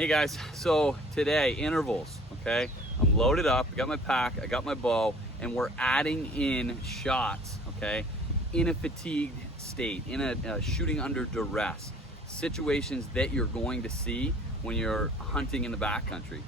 Hey guys, so today, intervals, okay? I'm loaded up, I got my pack, I got my bow, and we're adding in shots, okay? In a fatigued state, in a shooting under duress, situations that you're going to see when you're hunting in the backcountry.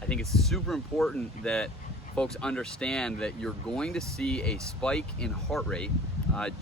I think it's super important that folks understand that you're going to see a spike in heart rate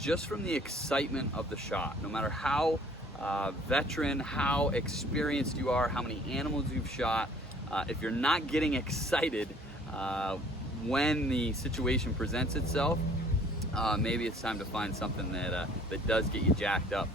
just from the excitement of the shot. No matter how veteran, how experienced you are, how many animals you've shot, if you're not getting excited when the situation presents itself, maybe it's time to find something that does get you jacked up.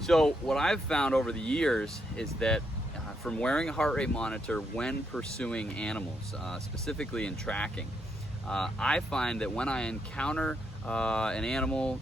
So what I've found over the years is that from wearing a heart rate monitor when pursuing animals, specifically in tracking, I find that when I encounter an animal,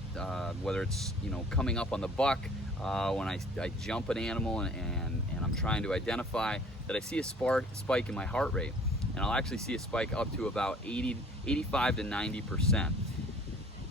whether it's coming up on the buck, when I jump an animal and I'm trying to identify, that I see a spike in my heart rate, and I'll actually see a spike up to about 85 to 90%.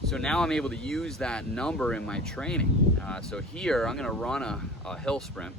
So now I'm able to use that number in my training. So here I'm going to run a hill sprint.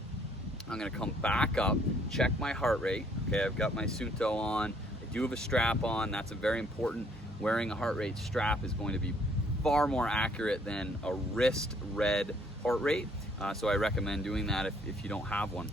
I'm going to come back up, check my heart rate. Okay, I've got my Sunto on. I do have a strap on. That's a very important. Wearing a heart rate strap is going to be far more accurate than a wrist read heart rate. So I recommend doing that if you don't have one.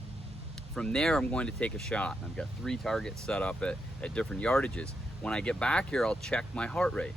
From there, I'm going to take a shot. I've got 3 targets set up at different yardages. When I get back here, I'll check my heart rate.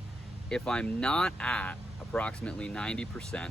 If I'm not at approximately 90%, then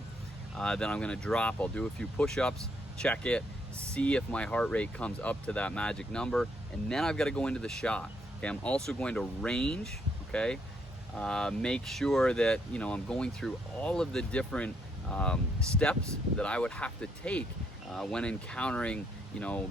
I'm going to drop. I'll do a few push-ups, check it, see if my heart rate comes up to that magic number, and then I've got to go into the shot. Okay, I'm also going to range. Okay, make sure that I'm going through all of the different steps that I would have to take when encountering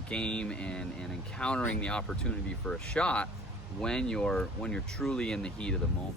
game and encountering the opportunity for a shot when you're truly in the heat of the moment.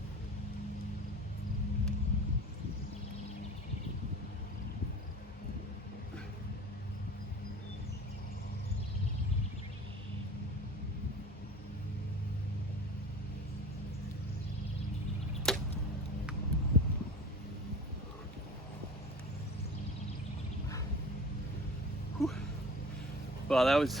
Well, that was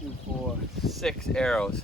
2, 4, 6 arrows.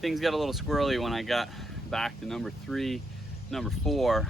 Things got a little squirrely when I got back to number 3, number 4.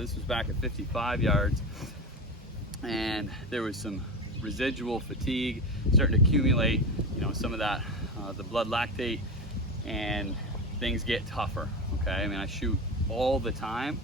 This was back at 55 yards, and there was some residual fatigue starting to accumulate. Some of that, the blood lactate, and things get tougher. Okay, I mean, I shoot all the time,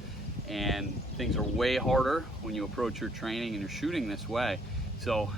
and things are way harder when you approach your training and you're shooting this way. So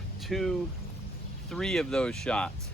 3 of those shots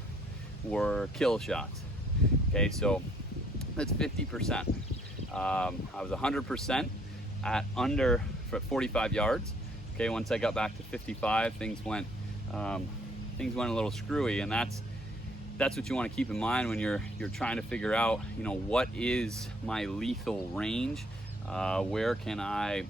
were kill shots. Okay, so that's 50%. I was 100% at under 45 yards. Okay, once I got back to 55, things went a little screwy, and that's what you want to keep in mind when you're trying to figure out, what is my lethal range? Where can I,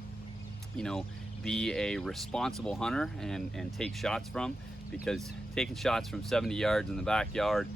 be a responsible hunter and take shots from? Because taking shots from 70 yards in the backyard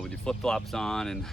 with your flip-flops on and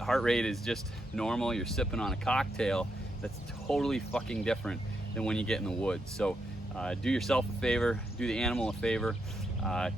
heart rate is just normal, you're sipping on a cocktail, that's totally fucking different than when you get in the woods. So do yourself a favor, do the animal a favor,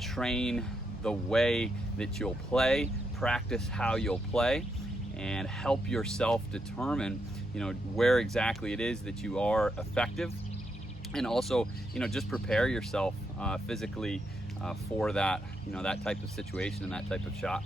train the way that you'll play, practice how you'll play, and help yourself determine, where exactly it is that you are effective, and also, just prepare yourself physically for that, that type of situation and that type of shot.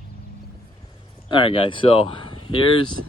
All right, guys, so here's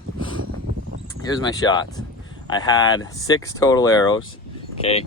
my shots. I had 6 total arrows, okay?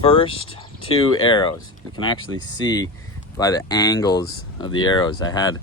First 2 arrows, you can actually see by the angles of the arrows, I had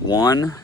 1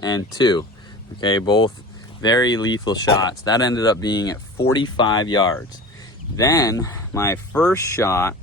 and 2, okay? Both very lethal shots. That ended up being at 45 yards. Then my first shot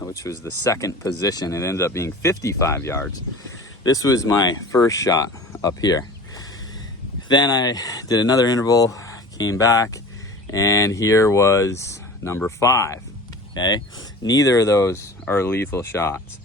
which was the second position, it ended up being 55 yards. This was my first shot up here. Then I did another interval, came back, and here was number 5, okay? Neither of those are lethal shots.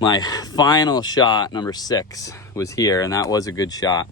My final shot, number 6, was here, and that was a good shot.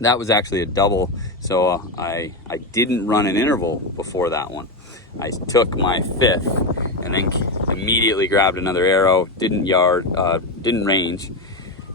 That was actually a double, so I didn't run an interval before that one. I took my 5th and then immediately grabbed another arrow, didn't range,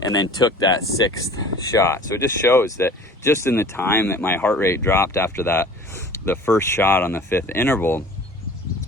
and then took that 6th shot. So it just shows that just in the time that my heart rate dropped after the first shot on the 5th interval,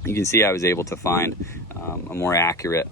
you can see I was able to find a more accurate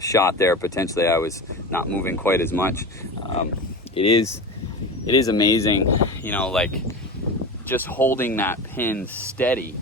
shot there. Potentially I was not moving quite as much. It is amazing, like just holding that pin steady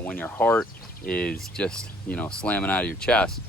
when your heart is just, slamming out of your chest.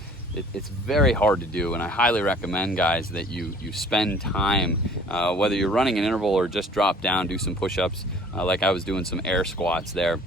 It's very hard to do, and I highly recommend, guys, that you spend time, whether you're running an interval or just drop down, do some push-ups, like I was doing some air squats there.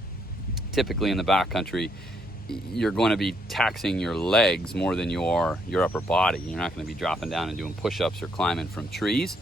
Typically in the backcountry, you're going to be taxing your legs more than you are your upper body. You're not going to be dropping down and doing push-ups or climbing from trees.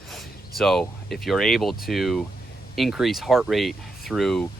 So if you're able to increase heart rate through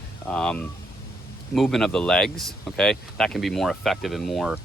movement of the legs, okay, that can be more effective and more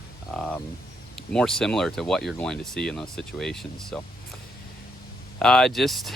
similar to what you're going to see in those situations. So just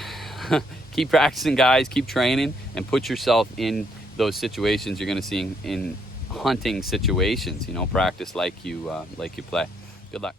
keep practicing, guys, keep training, and put yourself in those situations you're going to see in hunting situations. Practice like you play. Good luck.